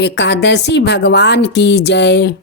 एकादशी भगवान की जय।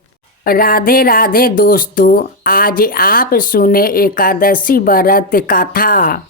राधे राधे दोस्तों, आज आप सुने एकादशी व्रत कथा।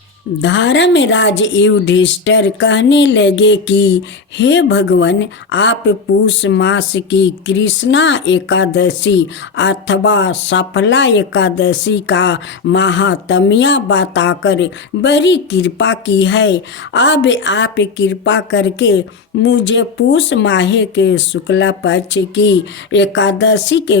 धर्मराज युधिष्ठिर कहने लगे कि हे भगवान, आप पूष मास की कृष्णा एकादशी अथवा सफला एकादशी का महात्म्य बताकर बड़ी कृपा की है। अब आप कृपा करके मुझे पूष माह के शुक्ल पक्ष की एकादशी के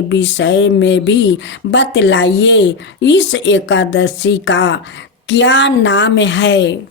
विषय में भी बतलाइए। इस एकादशी का क्या नाम है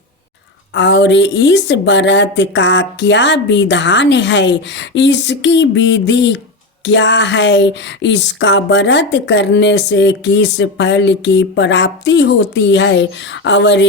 और इस व्रत का क्या विधान है, इसकी विधि क्या है, इसका व्रत करने से किस फल की प्राप्ति होती है और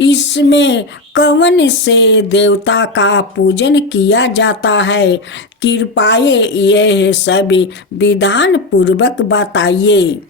इसमें कौन से देवता का पूजन किया जाता है। कृपया यह सब विधान पूर्वक बताइए।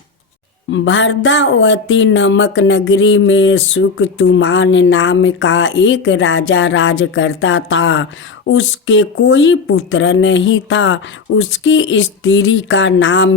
भद्रावती नामक नगरी में सुकतुमान नाम का एक राजा राज करता था। उसके कोई पुत्र नहीं था। उसकी स्त्री का नाम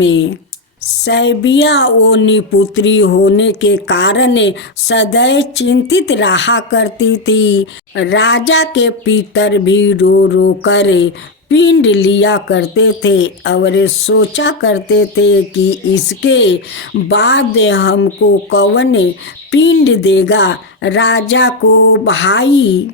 सैबिया। वो निपुत्री होने के कारण सदैव चिंतित रहा करती थी। राजा के पितर भी रो रो कर पिंड लिया करते थे और सोचा करते थे कि इसके बाद हमको कौन पिंड देगा। राजा को भाई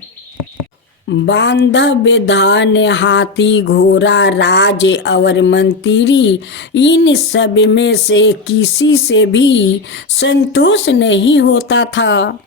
बांधव, धन, हाथी, घोड़ा, राज और मंत्री, इन सब में से किसी से भी संतोष नहीं होता था।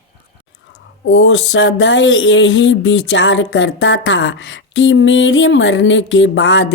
वो सदैव यही विचार करता था कि मेरे मरने के बाद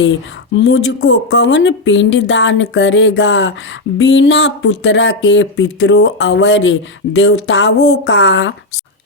मुझको कौन पिंड दान करेगा। बिना पुत्र के पितरों और देवताओं का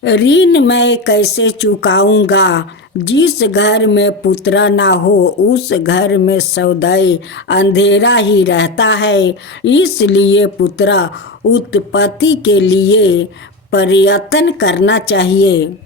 ऋण मैं कैसे चुकाऊंगा। जिस घर में पुत्र ना हो उस घर में सदैव अंधेरा ही रहता है। इसलिए पुत्र उत्पत्ति के लिए प्रयत्न करना चाहिए।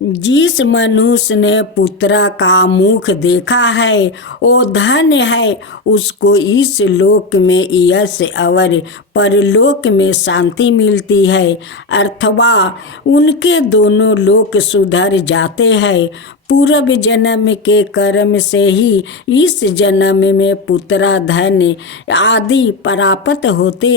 जिस मनुष्य ने पुत्र का मुख देखा है वो धन्य है। उसको इस लोक में यश और परलोक में शांति मिलती है, अथवा उनके दोनों लोक सुधर जाते हैं। पूर्व जन्म के कर्म से ही इस जन्म में पुत्र धन आदि प्राप्त होते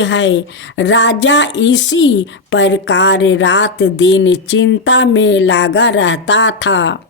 हैं। राजा इसी प्रकार रात दिन चिंता में लगा रहता था।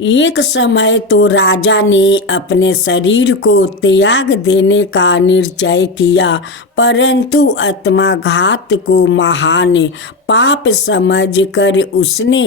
एक समय तो राजा ने अपने शरीर को त्याग देने का निश्चय किया, परंतु आत्मघात को महान पाप समझकर उसने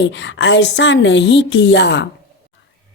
ऐसा नहीं किया।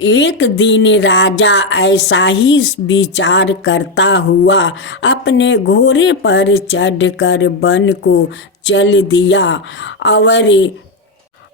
एक दिन राजा ऐसा ही विचार करता हुआ अपने घोड़े पर चढ़कर वन को चल दिया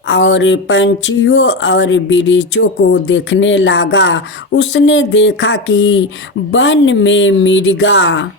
और पंछियों और वृक्षों को देखने लगा। उसने देखा कि वन में मृगा,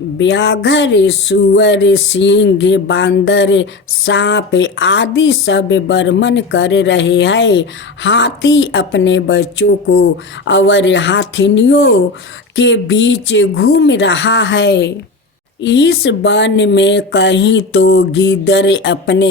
व्याघ्र, सुअर, सिंह, बांदर, सांप आदि सब भ्रमण कर रहे हैं। हाथी अपने बच्चों को और हाथिनियों के बीच घूम रहा है। इस वन में कहीं तो गीदड़ अपने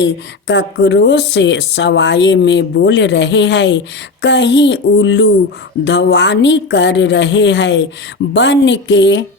ककरों से सवाए में बोल रहे हैं, कहीं उल्लू धवानी कर रहे हैं। वन के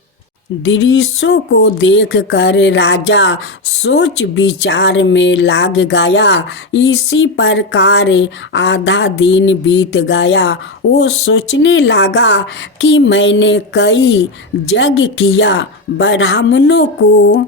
दृश्यों को देखकर राजा सोच विचार में लग गया। इसी प्रकार आधा दिन बीत गया। वो सोचने लगा कि मैंने कई यज्ञ किया, ब्राह्मणों को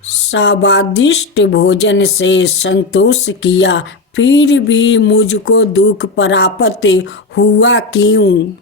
स्वादिष्ट भोजन से संतोष किया, फिर भी मुझको दुख प्राप्त हुआ क्यों।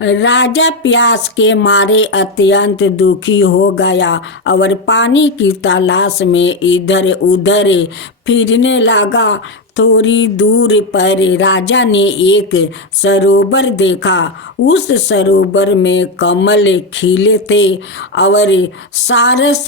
राजा प्यास के मारे अत्यंत दुखी हो गया और पानी की तलाश में इधर उधर फिरने लगा। थोड़ी दूर पर राजा ने एक सरोवर देखा। उस सरोवर में कमल खिले थे और सारस,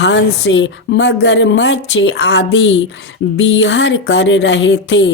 हंस, मगरमच्छ आदि विहर कर रहे थे।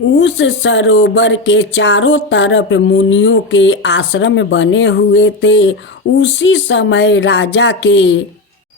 उस सरोवर के चारों तरफ मुनियों के आश्रम बने हुए थे। उसी समय राजा के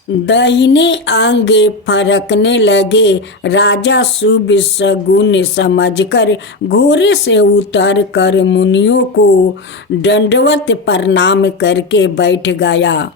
दाहिने अंग फरकने लगे। राजा शुभ शगुन समझकर घोड़े से उतर कर मुनियों को दंडवत प्रणाम करके बैठ गया।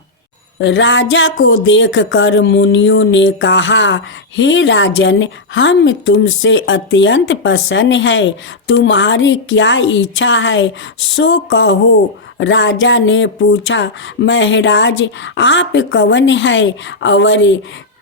राजा को देखकर मुनियों ने कहा, हे राजन, हम तुमसे अत्यंत प्रसन्न है। तुम्हारी क्या इच्छा है, सो कहो। राजा ने पूछा, महाराज, आप कौन है और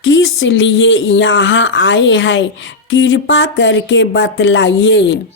किस लिए यहाँ आए हैं, कृपा करके बतलाइए।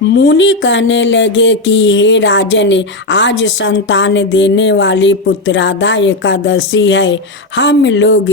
मुनि कहने लगे कि हे राजन, आज संतान देने वाली पुत्रादा एकादशी है। हम लोग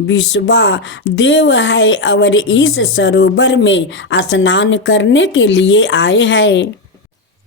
विश्वा देव है और इस सरोवर में स्नान करने के लिए आए हैं।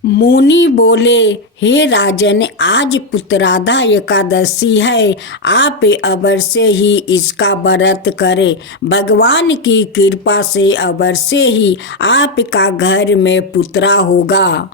मुनि बोले, हे राजन, आज पुत्रादा एकादशी है। आप अवश्य ही इसका व्रत करें। भगवान की कृपा से अवश्य ही आपका घर में पुत्रा होगा।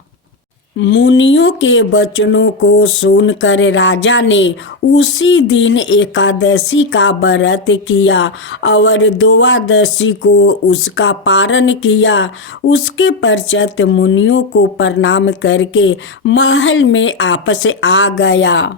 मुनियों के वचनों को सुनकर राजा ने उसी दिन एकादशी का व्रत किया और द्वादशी को उसका पारण किया। उसके पश्चात मुनियों को प्रणाम करके महल में आपस आ गया।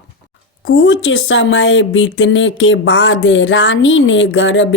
कुछ समय बीतने के बाद रानी ने गर्भ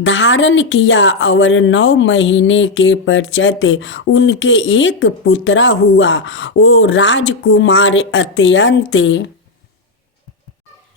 धारण किया और 9 महीने के पश्चात उनके एक पुत्र हुआ। वो राजकुमार अत्यंत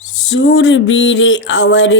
शूरवीर और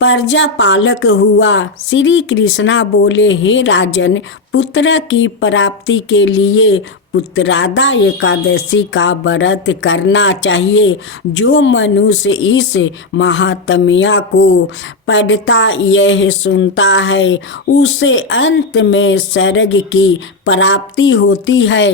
प्रजापालक हुआ। श्री कृष्णा बोले, हे राजन, पुत्र की प्राप्ति के लिए पुत्रादा एकादशी का व्रत करना चाहिए। जो मनुष्य इस महात्म्य को पढ़ता यह सुनता है, उसे अंत में स्वर्ग की प्राप्ति होती है।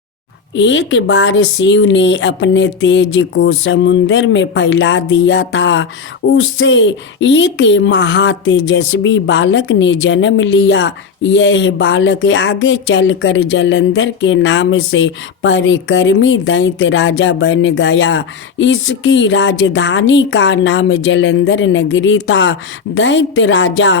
एक बार शिव ने अपने तेज को समुद्र में फैला दिया था। उससे एक महातेजस्वी बालक ने जन्म लिया। यह बालक आगे चलकर जलंधर के नाम से परिक्रमी दैत्य राजा बन गया। इसकी राजधानी का नाम जलंधर नगरी था। दैत्य राजा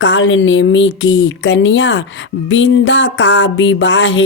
कालनेमी की कन्या बिंदा का विवाह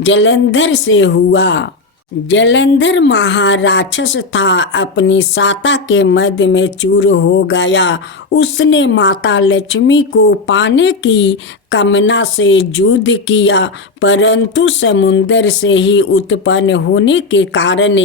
जलंधर से हुआ। जलंधर महाराक्षस था, अपनी साता के मध्य में चूर हो गया। उसने माता लक्ष्मी को पाने की कामना से युद्ध किया, परंतु समुद्र से ही उत्पन्न होने के कारण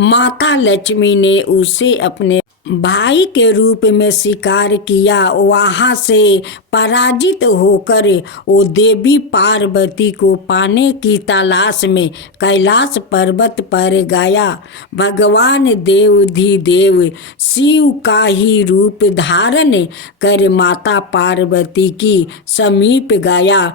माता लक्ष्मी ने उसे अपने भाई के रूप में स्वीकार किया। वहाँ से पराजित होकर वो देवी पार्वती को पाने की तलाश में कैलाश पर्वत पर गया। भगवान देवाधिदेव शिव का ही रूप धारण कर माता पार्वती की समीप गया,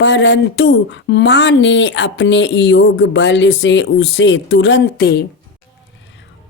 परंतु माँ ने अपने योग बल से उसे तुरंत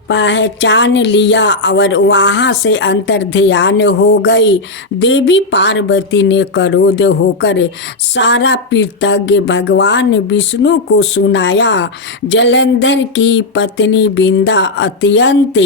पहचान लिया और वहाँ से अंतर्ध्यान हो गई। देवी पार्वती ने क्रोध होकर सारा कृतज्ञ भगवान विष्णु को सुनाया। जलंधर की पत्नी बिंदा अत्यंत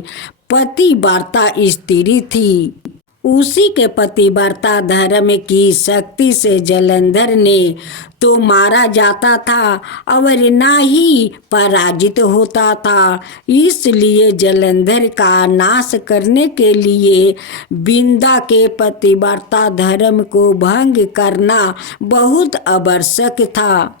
पतिव्रता स्त्री थी। उसी के पतिव्रता धर्म की शक्ति से जलंधर ने तो मारा जाता था और ना ही पराजित होता था। इसलिए जलंधर का नाश करने के लिए बिंदा के पतिव्रता धर्म को भंग करना बहुत आवश्यक था।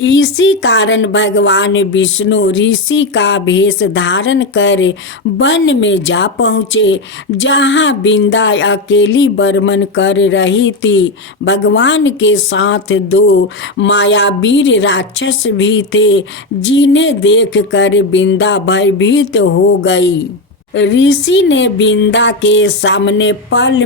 इसी कारण भगवान विष्णु ऋषि का वेश धारण कर वन में जा पहुँचे, जहाँ बिंदा अकेली बर्मन कर रही थी। भगवान के साथ 2 मायावीर राक्षस भी थे, जिन्हें देखकर बिंदा भयभीत हो गई। ऋषि ने बिंदा के सामने पल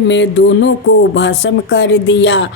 में दोनों को भस्म कर दिया।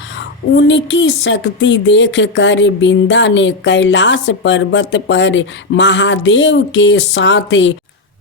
उनकी शक्ति देखकर बिंदा ने कैलाश पर्वत पर महादेव के साथ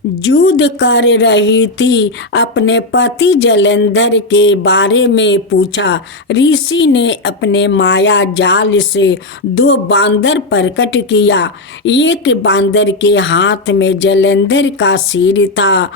युद्ध कर रही थी। अपने पति जलंधर के बारे में पूछा। ऋषि ने अपने माया जाल से 2 बांदर प्रकट किया। एक बांदर के हाथ में जलंधर का सिर था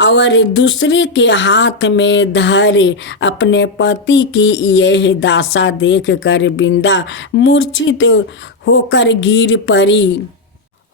और दूसरे के हाथ में धर। अपने पति की यह दशा देखकर बिंदा मूर्छित होकर गिर पड़ी।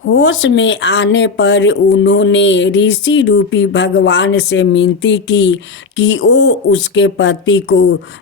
होश में आने पर उन्होंने ऋषि रूपी भगवान से विनती की कि वो उसके पति को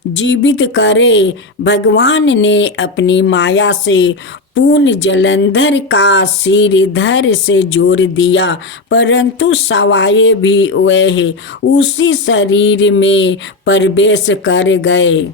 जीवित करे। भगवान ने अपनी माया से पुनः जलंधर का सिर धर से जोड़ दिया, परंतु सवाए भी वह उसी शरीर में प्रवेश कर गए।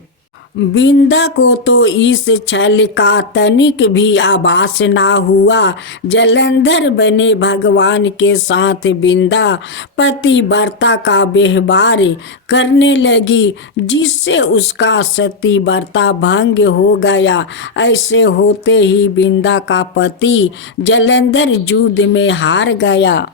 बिंदा को तो इस छल का तनिक भी आभास ना हुआ। जलंधर बने भगवान के साथ बिंदा पतिव्रता का व्यवहार करने लगी, जिससे उसका सतीव्रता भंग हो गया। ऐसे होते ही बिंदा का पति जलंधर युद्ध में हार गया।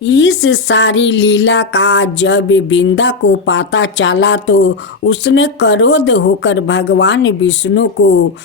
इस सारी लीला का जब बिंदा को पता चला तो उसने क्रोध होकर भगवान विष्णु को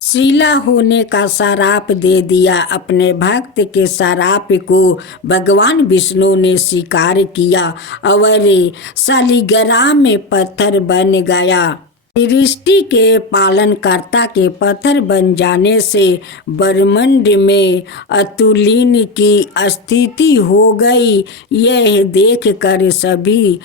शिला होने का श्राप दे दिया। अपने भक्त के श्राप को भगवान विष्णु ने स्वीकार किया और शालिग्राम में पत्थर बन गया। सृष्टि के पालनकर्ता के पत्थर बन जाने से ब्रह्मांड में अतुलनीय की स्थिति हो गई। यह देखकर सभी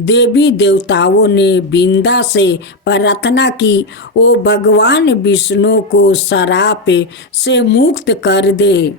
देवी देवताओं ने बिंदा से प्रार्थना की वो भगवान विष्णु को श्राप से मुक्त कर दे।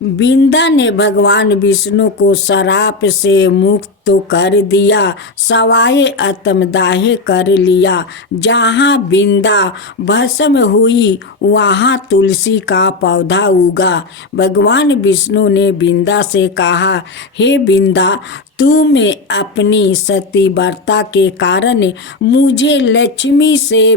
बिंदा ने भगवान विष्णु को श्राप से मुक्त तो कर दिया, सवाए आत्मदाह कर लिया। जहाँ बिंदा भस्म हुई वहाँ तुलसी का पौधा उगा। भगवान विष्णु ने बिंदा से कहा, हे बिंदा, तुम अपनी सतीव्रता के कारण मुझे लक्ष्मी से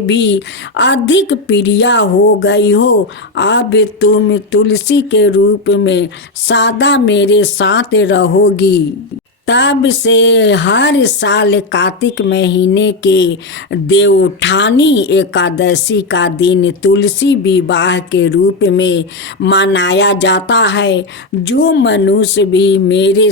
भी अधिक प्रिया हो गई हो। अब तुम तुलसी के रूप में सदा मेरे साथ रहोगी। तब से हर साल कार्तिक महीने के देवउठानी एकादशी का दिन तुलसी विवाह के रूप में मनाया जाता है। जो मनुष्य भी मेरे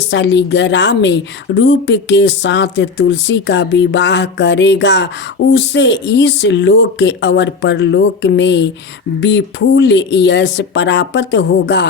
शालिग्राम रूप के साथ तुलसी का विवाह करेगा उसे इस लोक और परलोक में विपुल यश प्राप्त होगा।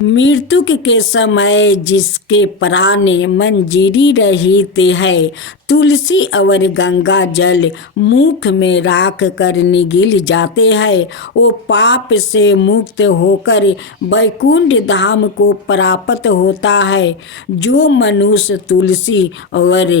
मृत्यु के समय जिसके प्राण मंजीरी रहते हैं, तुलसी और गंगा जल मुख में राख कर निगल जाते हैं। वो पाप से मुक्त होकर वैकुंठ धाम को प्राप्त होता है। जो मनुष्य तुलसी और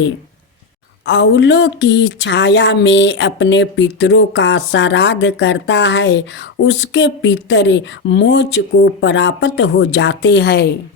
औलों की छाया में अपने पितरों का श्राद्ध करता है उसके पितर मोक्ष को प्राप्त हो जाते हैं।